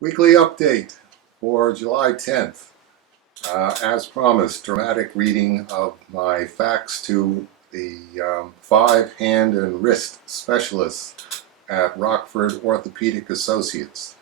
Weekly update for July 10th. As promised, dramatic reading of my facts to the 5 hand and wrist specialists at Rockford Orthopedic Associates.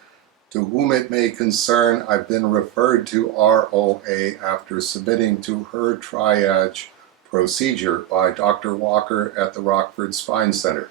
To whom it may concern, I've been referred to ROA after submitting to her triage procedure by Dr. Walker at the Rockford Spine Center.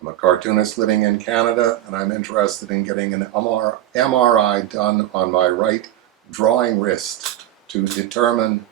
I'm a cartoonist living in Canada, and I'm interested in getting an MRI done on my right drawing wrist to determine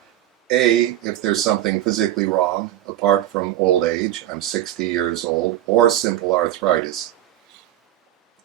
A, if there's something physically wrong, apart from old age, I'm 60 years old, or simple arthritis,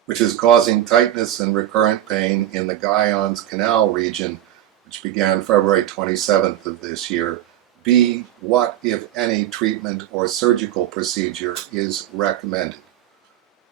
which is causing tightness and recurrent pain in the Guyon's Canal region, which began February 27th of this year. B, what, if any, treatment or surgical procedure is recommended.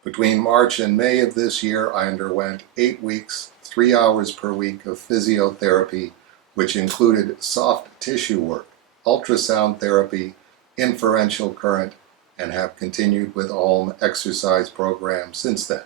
Between March and May of this year, I underwent 8 weeks, 3 hours per week of physiotherapy, which included soft tissue work, ultrasound therapy, inferential current, and have continued with a home exercise program since then.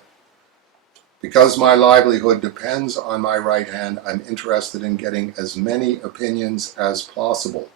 Because my livelihood depends on my right hand, I'm interested in getting as many opinions as possible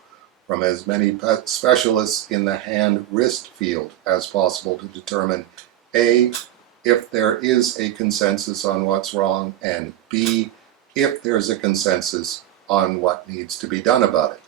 from as many specialists in the hand-wrist field as possible to determine A, if there is a consensus on what's wrong, and B, if there's a consensus on what needs to be done about it.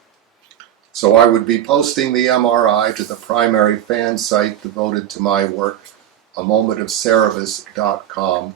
So I would be posting the MRI to the primary fan site devoted to my work, amomentofcerebus.com,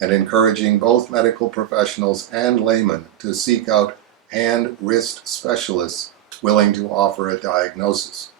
and encouraging both medical professionals and laymen to seek out hand-wrist specialists willing to offer a diagnosis.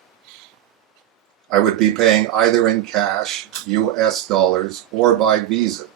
I would be paying either in cash, US dollars, or by Visa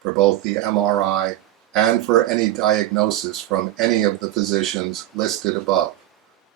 for both the MRI and for any diagnosis from any of the physicians listed above,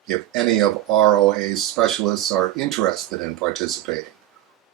if any of ROA's specialists are interested in participating,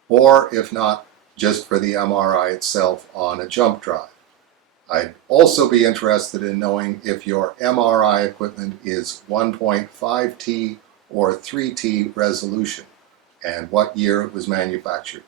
or if not, just for the MRI itself on a jump drive. I'd also be interested in knowing if your MRI equipment is 1.5T or 3T resolution, and what year it was manufactured.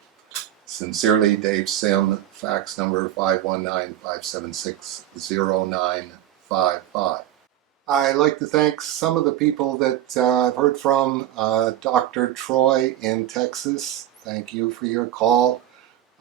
Sincerely, Dave Sim, fax number 519-576-0955. I'd like to thank some of the people that I've heard from. Dr. Troy in Texas, thank you for your call.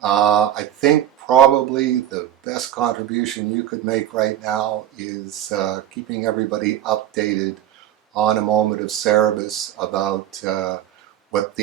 I think probably the best contribution you could make right now is keeping everybody updated on a moment of Cerebus about what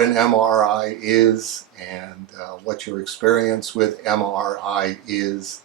an MRI is and what your experience with MRI is.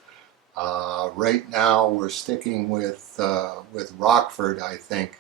Right now we're sticking with Rockford, I think,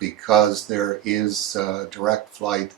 because there is direct flight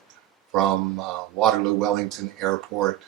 from Waterloo Wellington Airport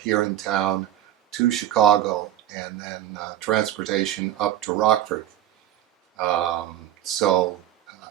here in town to Chicago, and then transportation up to Rockford.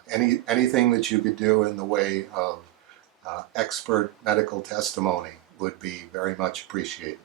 Anything that you could do in the way of expert medical testimony would be very much appreciated.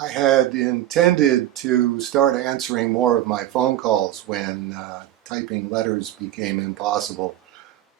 I had intended to start answering more of my phone calls when typing letters became impossible,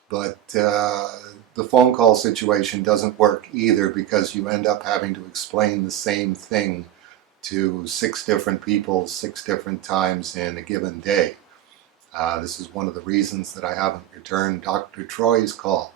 but the phone call situation doesn't work either, because you end up having to explain the same thing to 6 different people 6 different times in a given day. This is one of the reasons that I haven't returned Dr. Troy's call.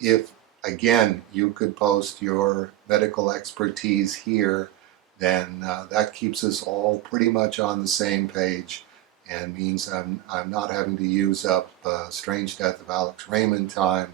If, again, you could post your medical expertise here, then that keeps us all pretty much on the same page, and means I'm not having to use up Strange Death of Alex Raymond time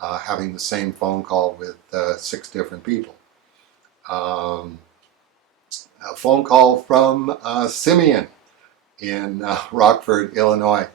having the same phone call with 6 different people. A phone call from Simeon in Rockford, Illinois.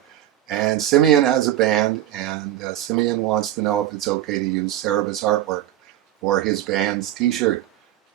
And Simeon has a band, and Simeon wants to know if it's okay to use Cerebus artwork for his band's t-shirt.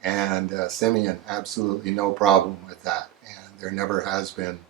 And Simeon, absolutely no problem with that, and there never has been.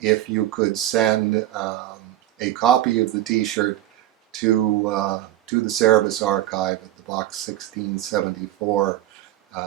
If you could send a copy of the t-shirt to the Cerebus archive at the box 1674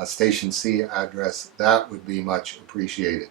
Station C address, that would be much appreciated.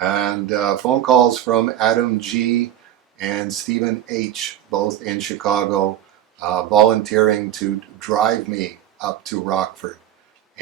And phone calls from Adam G. and Stephen H., both in Chicago, volunteering to drive me up to Rockford.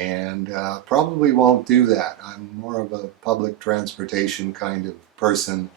and probably won't do that. I'm more of a public transportation kind of person.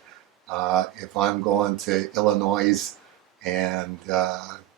If I'm going to Illinois and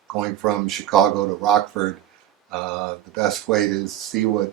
going from Chicago to Rockford, the best way to see what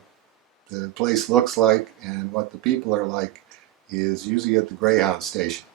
the place looks like and what the people are like is usually at the Greyhound station.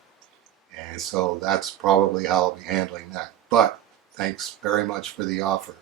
And so that's probably how I'll be handling that. But thanks very much for the offer.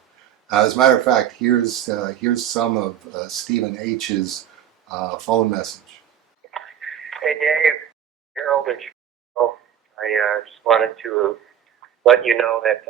As a matter of fact, here's some of Stephen H's phone message. Hey Dave, Harold and Chicago. I just wanted to let you know that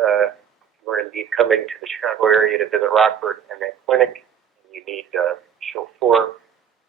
we're indeed coming to the Chicago area to visit Rockford and that clinic. You need a chauffeur.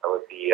I would be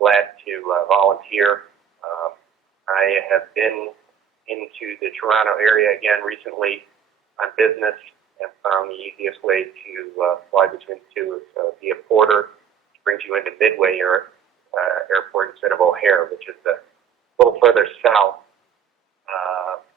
glad to volunteer. I have been into the Toronto area again recently on business and found the easiest way to fly between the two is via Porter, which brings you into Midway Airport instead of O'Hare, which is a little further south,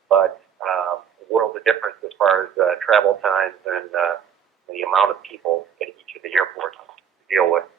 but a world of difference as far as travel times and the amount of people at each of the airports to deal with.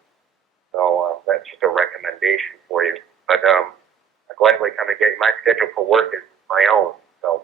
So that's just a recommendation for you. But I gladly come and get you. My schedule for work is my own, so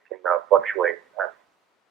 it can fluctuate.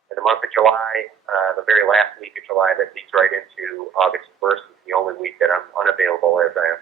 In the month of July, the very last week of July that leads right into August 1st is the only week that I'm unavailable as I am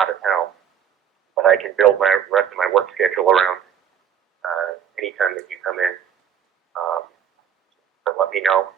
out of town. But I can build my rest of my work schedule around anytime that you come in. So let me know.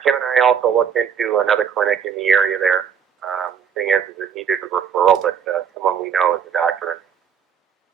Kim and I also looked into another clinic in the area there. The thing is it needed a referral, but someone we know is a doctor and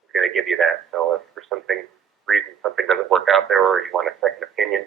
is going to give you that. So if for reason something doesn't work out there or you want a second opinion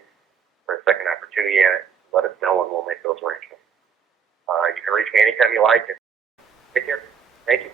or a second opportunity at it, let us know and we'll make those arrangements. You can reach me anytime you like. Take care. Thank you.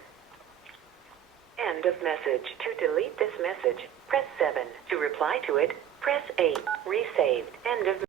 End of message. To delete this message, press 7. To reply to it, press 8. Resaved. End of.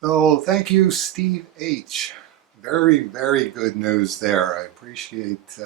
So thank you, Steve H. Very, very good news there. I appreciate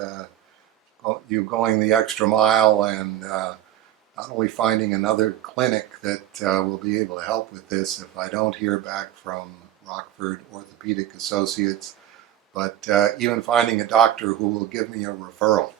you going the extra mile and not only finding another clinic that will be able to help with this if I don't hear back from Rockford Orthopedic Associates, but even finding a doctor who will give me a referral.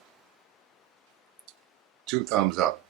2 thumbs up.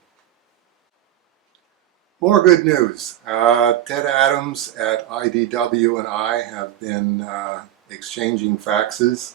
More good news. Ted Adams at IDW and I have been exchanging faxes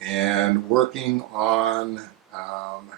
and working on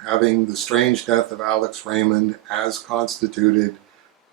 having The Strange Death of Alex Raymond as constituted,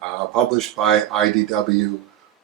published by IDW,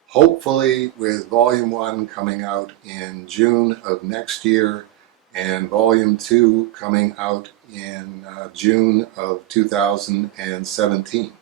hopefully with Volume 1 coming out in June of next year and Volume 2 coming out in June of 2017.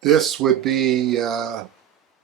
This would be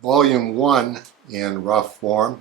Volume 1 in rough form,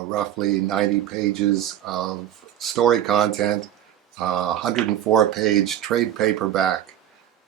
roughly 90 pages of story content, 104-page trade paperback,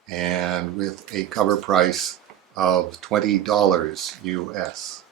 and with a cover price of $20 US.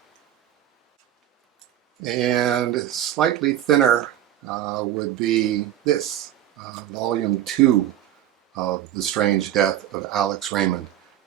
And slightly thinner would be this, Volume 2 of The Strange Death of Alex Raymond.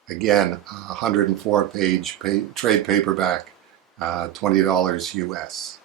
Again, 104-page trade paperback, $20 US.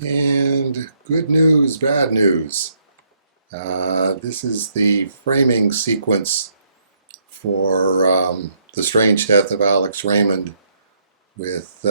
And good news, bad news. This is the framing sequence for The Strange Death of Alex Raymond, with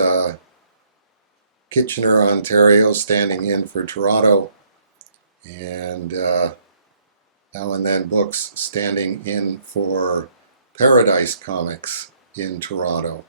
Kitchener, Ontario standing in for Toronto, and Now and Then Books standing in for Paradise Comics in Toronto.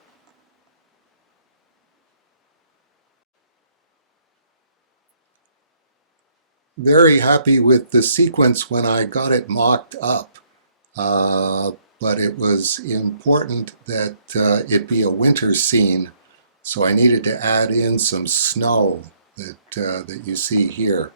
Very happy with the sequence when I got it mocked up, but it was important that it be a winter scene, so I needed to add in some snow that you see here.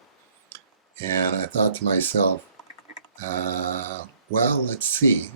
And I thought to myself, well, let's see.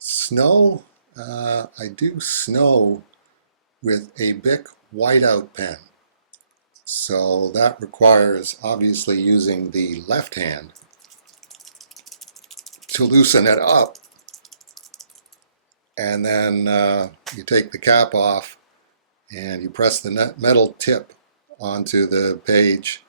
Snow, I do snow with a Bic whiteout pen. So that requires obviously using the left hand to loosen it up and then you take the cap off and you press the metal tip onto the page,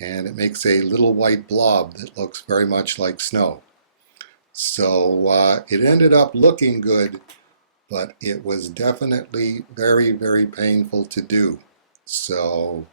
and it makes a little white blob that looks very much like snow. So it ended up looking good, but it was definitely very, very painful to do. So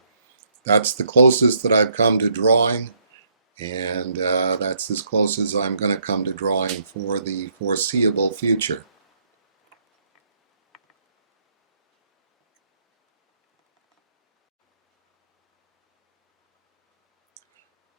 that's the closest that I've come to drawing, and that's as close as I'm going to come to drawing for the foreseeable future.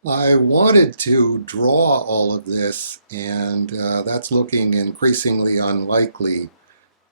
I wanted to draw all of this, and that's looking increasingly unlikely.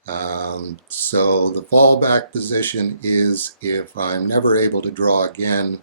So the fallback position is, if I'm never able to draw again,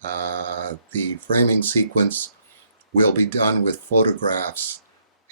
the framing sequence will be done with photographs,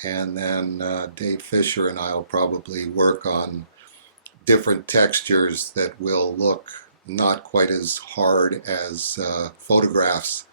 and then Dave Fisher and I will probably work on different textures that will look not quite as hard as photographs,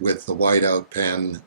with the whiteout pen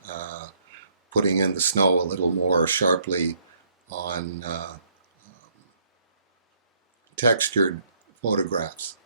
putting in the snow a little more sharply on textured photographs.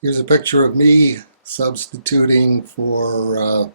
Here's a picture of me substituting for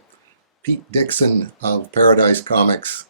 Pete Dixon of Paradise Comics.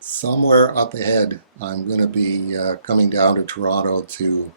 Somewhere up ahead, I'm going to be coming down to Toronto to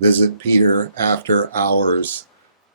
visit Peter after hours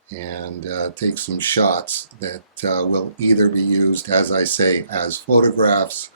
and take some shots that will either be used, as I say, as photographs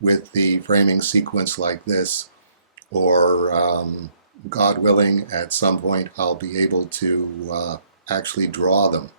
with the framing sequence like this, or God willing, at some point I'll be able to actually draw them.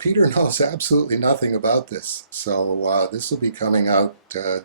Peter knows absolutely nothing about this, so this will be coming out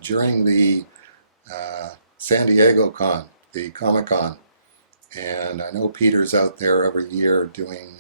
during the San Diego Con, the Comic-Con, and I know Peter's out there every year doing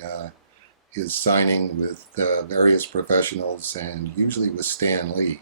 his signing with various professionals, and usually with Stan Lee.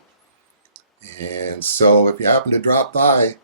And so if you happen to drop by,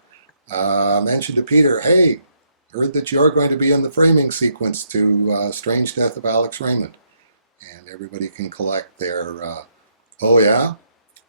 mention to Peter, hey, heard that you're going to be in the framing sequence to Strange Death of Alex Raymond. And everybody can collect their, oh yeah,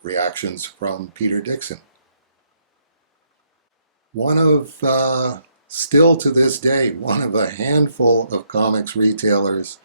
reactions from Peter Dixon. One of, still to this day, one of a handful of comics retailers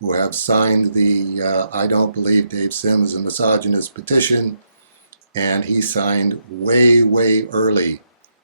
who have signed the I Don't Believe Dave Sim is a Misogynist petition, and he signed way, way early.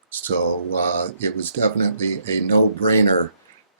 So it was definitely a no-brainer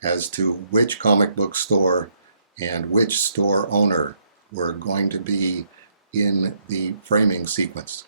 as to which comic book store and which store owner were going to be in the framing sequence.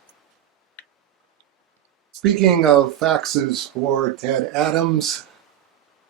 Speaking of faxes for Ted Adams,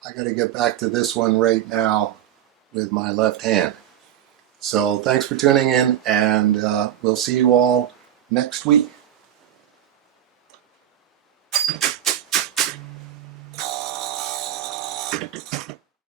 I got to get back to this one right now with my left hand. So thanks for tuning in, and we'll see you all next week.